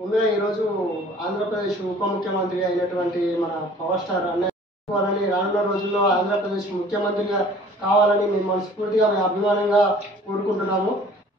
ముందుగా ఈరోజు ఆంధ్రప్రదేశ్ ఉప ముఖ్యమంత్రి అయినటువంటి మన పవర్ స్టార్ అన్నయ్య రానున్న రోజుల్లో ఆంధ్రప్రదేశ్ ముఖ్యమంత్రిగా కావాలని మేము మనస్ఫూర్తిగా మేము అభిమానంగా కోరుకుంటున్నాము.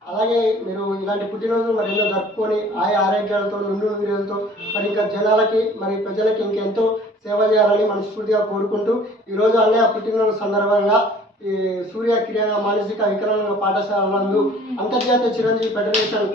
అలాగే మీరు ఇలాంటి పుట్టినరోజు మరి ఎన్నో జరుపుకొని ఆరోగ్యాలతో నుండు వీరులతో మరి ఇంకా జనాలకి మరి ప్రజలకి ఇంకెంతో సేవ చేయాలని మనస్ఫూర్తిగా కోరుకుంటూ ఈరోజు అన్నయ్య పుట్టినరోజు సందర్భంగా ఈ సూర్య కిరణ్ మానసిక వికలాంగుల పాఠశాల నందు అంతర్జాతీయ చిరంజీవి ఫెడరేషన్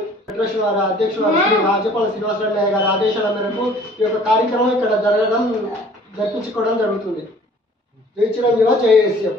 వారి అధ్యక్షుడు శ్రీ రాజ్యపాల శ్రీనివాసరెడ్డి గారి ఆదేశాల మేరకు ఈ యొక్క కార్యక్రమం ఇక్కడ జరిపించుకోవడం జరుగుతుంది. జై చిరంజీవ, జై ఏసీఎం.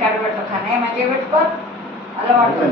కడబెట్టు కానీ మంచిగా పెట్టుకో అలవాటు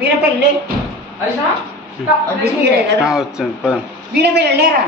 బీరపల్లి బీరపల్లి లేరా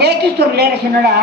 కేకిస్తారు లేరా చిన్నడా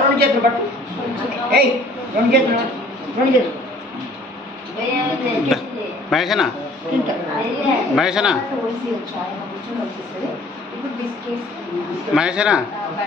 రెండు చేతులు పట్టు రెండు చేతులు మహేషనా మహేషనా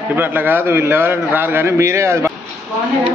ఇప్పుడు అట్లా కాదు, వీళ్ళు ఎవరైనా రారు కానీ మీరే అది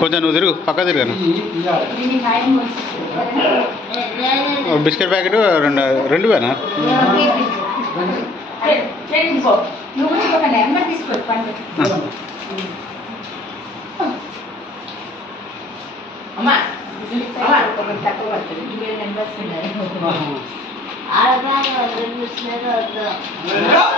కొంచెం నువ్వు తిరుగు పక్క తిరిగాను. బిస్కెట్ ప్యాకెట్ రెండు వేనా?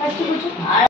వచ్చింది